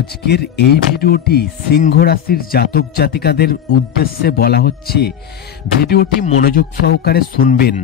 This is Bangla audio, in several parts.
আজকের এই ভিডিওটি সিংহ রাশির জাতক জাতিকাদের উদ্দেশ্যে বলা হচ্ছে। ভিডিওটি মনোযোগ সহকারে শুনবেন,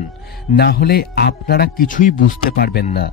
না হলে আপনারা কিছুই বুঝতে পারবেন না।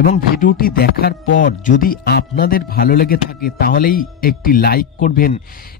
এবং ভিডিওটি দেখার পর যদি আপনাদের ভালো লেগে থাকে তাহলেই একটি লাইক করবেন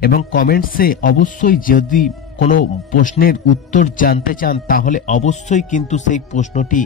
এবং কমেন্টসে অবশ্যই যদি কোনো প্রশ্নের উত্তর জানতে চান তাহলে অবশ্যই কিন্তু সেই প্রশ্নটি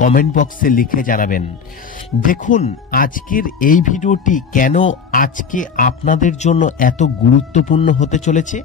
কমেন্ট বক্সে লিখে জানাবেন। দেখুন, আজকের এই ভিডিওটি কেন আজকে আপনাদের জন্য এত গুরুত্বপূর্ণ হতে চলেছে।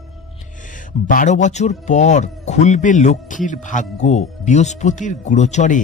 12 বছর পর খুলবে লক্ষ্মীর ভাগ্য। বৃহস্পতির গোচরে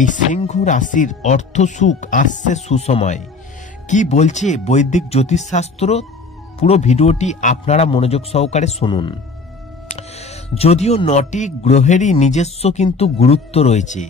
এই সিংহ রাশির অর্থ সুখ আসছে সুসময়। কি বলছে বৈদিক জ্যোতিষশাস্ত্র, পুরো ভিডিওটি আপনারা মনোযোগ সহকারে শুনুন। যদিও 9টি গ্রহেরই নিজস্ব কিন্তু গুরুত্ব রয়েছে,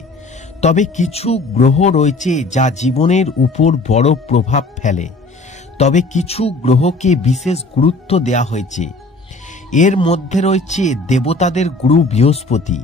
তবে কিছু গ্রহ রয়েছে যা জীবনের উপর বড় প্রভাব ফেলে। তবে কিছু গ্রহকে বিশেষ গুরুত্ব দেওয়া হয়েছে। এর মধ্যে রয়েছে দেবতাদের গুরু বৃহস্পতি।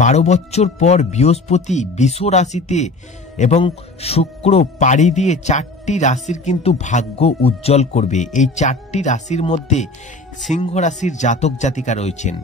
12 বছর পর বৃহস্পতি বৃষ রাশিতে এবং শুক্র পাড়ি দিয়ে 4টি রাশির কিন্তু ভাগ্য উজ্জ্বল করবে। এই 4টি রাশির মধ্যে সিংহ রাশির জাতক জাতিকা রয়েছেন।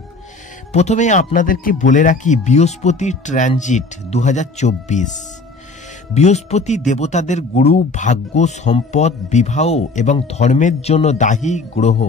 প্রথমে আপনাদেরকে বলে রাখি বৃহস্পতির ট্রানজিট 2024। বৃহস্পতি দেবতাদের গুরু, ভাগ্য, সম্পদ, বিবাহ এবং ধর্মের জন্য দায়ী গ্রহ।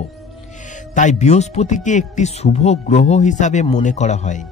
তাই বৃহস্পতিকে একটি শুভ গ্রহ হিসাবে মনে করা হয়।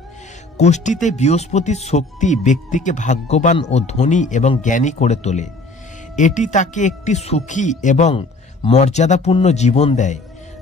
কোষ্ঠীতে বৃহস্পতির শক্তি ব্যক্তিকে ভাগ্যবান ও ধনী এবং জ্ঞানী করে তোলে। এটি তাকে একটি সুখী এবং মর্যাদাপূর্ণ জীবন দেয়।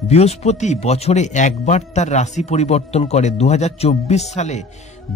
বৃহস্পতি বছরে একবার তার রাশি পরিবর্তন করে। 2024 সালে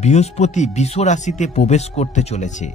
বৃহস্পতি বৃষ রাশিতে প্রবেশ করতে চলেছে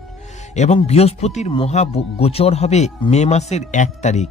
এবং বৃহস্পতির মহা গোচর হবে মে মাসের 1 তারিখ,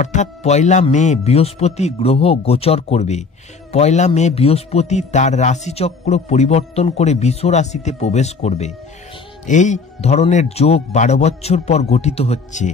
অর্থাৎ 1 মে বৃহস্পতি গ্রহ গোচর করবে। 1 মে বৃহস্পতি তার রাশিচক্র পরিবর্তন করে বৃষ রাশিতে প্রবেশ করবে। এই ধরনের যোগ 12 বছর পর গঠিত হচ্ছে।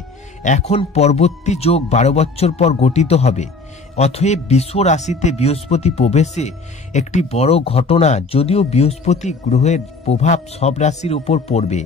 এখন পরবর্তী যোগ 12 বছর পর গঠিত হবে। অতএব বৃষ রাশিতে বৃহস্পতি প্রবেশে একটি বড় ঘটনা। যদিও বৃহস্পতি গ্রহের প্রভাব সব রাশির উপর পড়বে,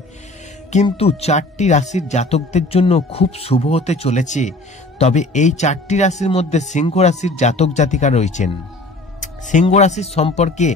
কিন্তু 4টি রাশির জাতকদের জন্য খুব শুভ হতে চলেছে। তবে এই 4টি রাশির মধ্যে সিংহ রাশির জাতক জাতিকা রয়েছেন। সিংহ রাশির সম্পর্কে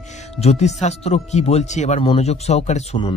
জ্যোতিষশাস্ত্র কি বলছে এবার মনোযোগ সহকারে শুনুন।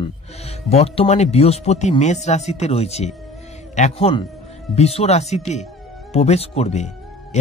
বর্তমানে বৃহস্পতি মেষ রাশিতে রয়েছে, এখন বৃষ রাশিতে প্রবেশ করবে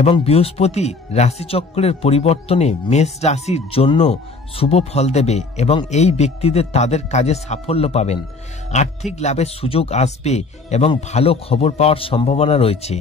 এবং বৃহস্পতি রাশিচক্রের পরিবর্তনে মেষ রাশির জন্য শুভ ফল দেবে এবং এই ব্যক্তিদের তাদের কাজে সাফল্য পাবেন, আর্থিক লাভের সুযোগ আসবে এবং ভালো খবর পাওয়ার সম্ভাবনা রয়েছে।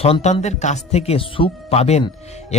সন্তানদের কাছ থেকে সুখ পাবেন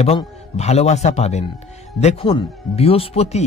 এবং ভালোবাসা পাবেন। দেখুন, বৃহস্পতি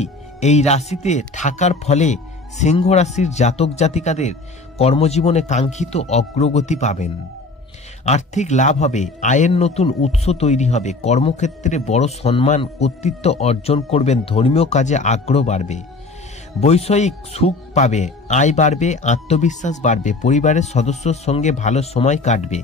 এই রাশিতে থাকার ফলে সিংহ রাশির জাতক জাতিকাদের কর্মজীবনে কাঙ্ক্ষিত অগ্রগতি পাবেন, আর্থিক লাভ হবে, আয়ের নতুন উৎস তৈরি হবে, কর্মক্ষেত্রে বড় সম্মান কর্তৃত্ব অর্জন করবেন, ধর্মীয় কাজে আগ্রহ বাড়বে, বৈষয়িক সুখ পাবে, আয় বাড়বে, আত্মবিশ্বাস বাড়বে, পরিবারের সদস্যর সঙ্গে ভালো সময় কাটবে,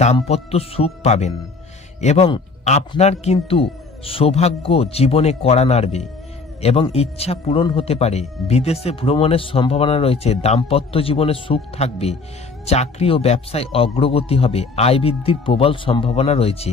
দাম্পত্য সুখ পাবেন এবং আপনার কিন্তু সৌভাগ্য জীবনে কড়া নাড়বে এবং ইচ্ছা পূরণ হতে পারে। বিদেশে ভ্রমণের সম্ভাবনা রয়েছে, দাম্পত্য জীবনে সুখ থাকবে, চাকরি ও ব্যবসায় অগ্রগতি হবে, আয় বৃদ্ধির প্রবল সম্ভাবনা রয়েছে।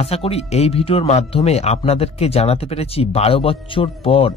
আশা করি এই ভিডিওর মাধ্যমে আপনাদেরকে জানাতে পেরেছি 12 বছর পর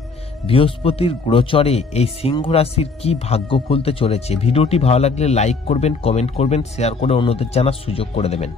বৃহস্পতির গোচরে এই সিংহ রাশির কি ভাগ্য খুলতে চলেছে। ভিডিওটি ভালো লাগলে লাইক করবেন, কমেন্ট করবেন, শেয়ার করে অন্যদের জানার সুযোগ করে দেবেন।